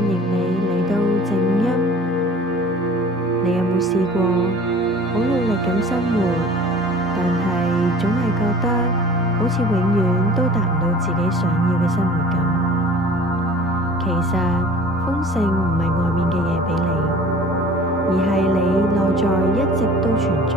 迎你嚟到靜音。你有冇試過好努力咁生活，但係總係覺得好似永遠都達唔到自己想要嘅生活咁？其實豐盛唔係外面嘅嘢俾你，而係你內在一直都存在，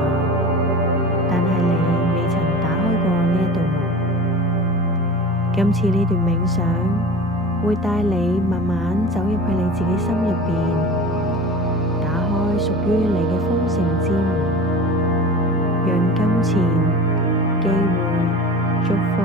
但係你未曾打開過呢一道門。今次呢段冥想會帶你慢慢走入去你自己心入邊，打開屬於你嘅豐盛之門，讓金錢、機會、祝福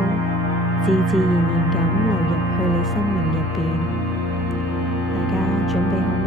自自然然咁流入去你生命入邊。大家準備好未？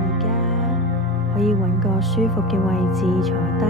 而家可以揾個舒服嘅位置坐低，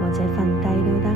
或者瞓低都得。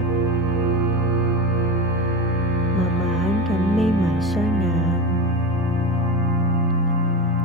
慢慢咁眯埋雙眼，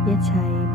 一齊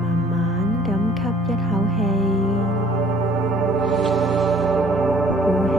慢慢咁吸一口氣，呼氣，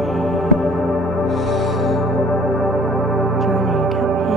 再嚟吸氣，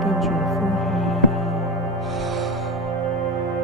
跟住呼氣，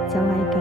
就係咁，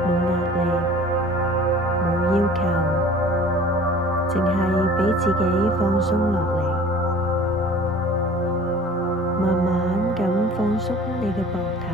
冇壓力，冇要求，淨係俾自己放鬆落嚟，慢慢咁放鬆你嘅膊頭，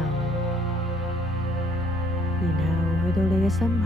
然後去到你嘅心口，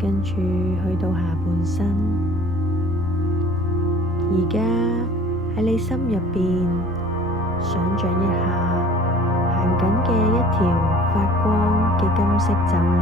跟住去到下半身。而家喺你心入邊，想像一下行緊嘅一條發光嘅金色走廊，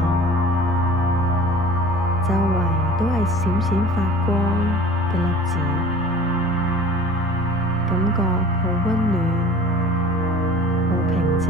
周圍都係閃閃發光嘅粒子，感覺好溫暖，好平靜。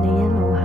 你一路行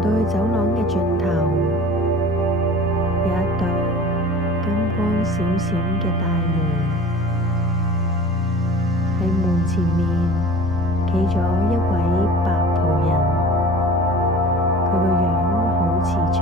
到去走廊嘅盡頭，有一道金光閃閃嘅大門，喺門前面企咗一位白袍人，佢個樣好慈祥，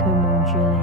佢望住你，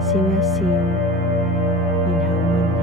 笑一笑，然後問你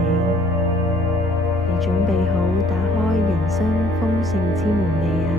準備好打開人生豐盛之門未啊？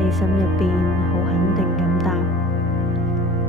你心入邊好肯定咁答：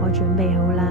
我準備好啦。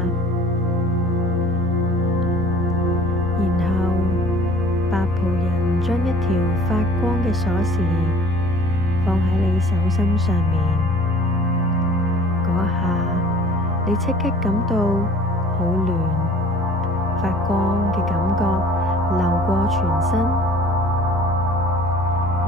然後白袍人將一條發光嘅鎖匙放喺你手心上面，嗰一下你即刻感到好暖，發光嘅感覺流過全身。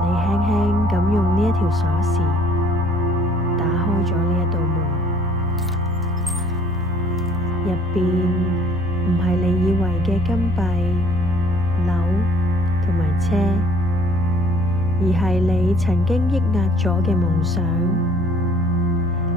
你輕輕咁用呢一條鎖匙打開咗呢一道門，入邊唔係你以為嘅金幣、樓同埋車，而係你曾經抑壓咗嘅夢想，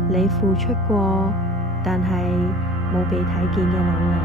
你付出過但係冇被睇見嘅努力，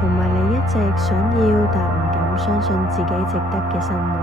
同埋你一直想要但唔敢相信自己值得嘅生活。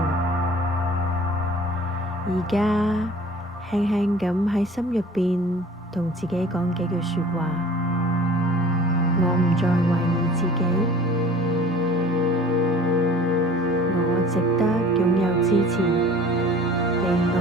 而家輕輕咁喺心入邊同自己講幾句說話：我唔再懷疑自己，我值得擁有支持、被愛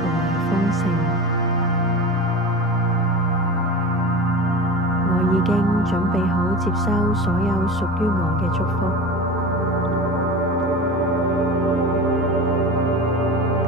同埋豐盛。我已經準備好接收所有屬於我嘅祝福。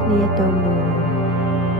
呢一道門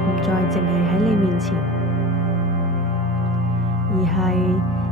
唔再淨係喺你面前，而係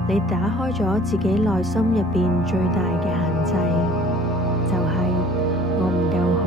你打開咗自己內心入邊最大嘅限制，就係我唔夠好，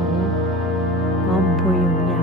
我唔配擁有。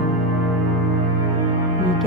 而家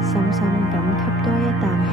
深深咁吸多一啖氣，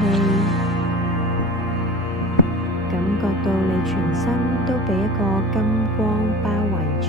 感覺到你全身都被一個金光包圍住，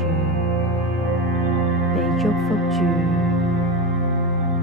被祝福住，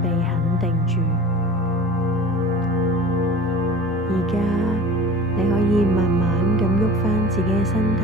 被肯定住。而家你可以慢慢咁喐返自己嘅身體，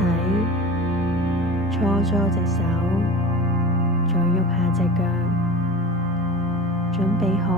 搓搓隻手，再喐下隻腳，準備好，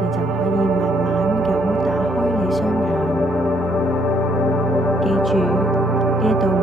你就可以慢慢咁打開你雙眼。記住，呢道門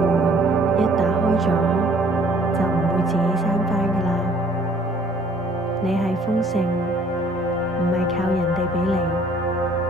一打開咗，就唔會自己閂返㗎喇。你係豐盛，唔係靠人哋畀你，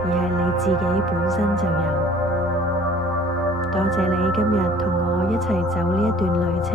而係你自己本身就有。多謝你今日同我一齊走呢一段旅程，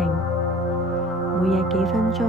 每日幾分鐘，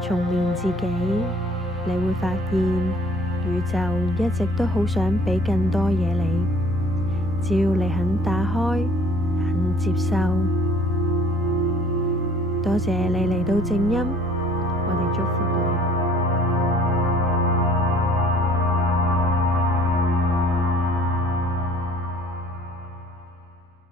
重練自己，你會發現宇宙一直都好想畀更多嘢你，只要你肯打開，肯接受。多謝你嚟到靜音，我哋祝福你。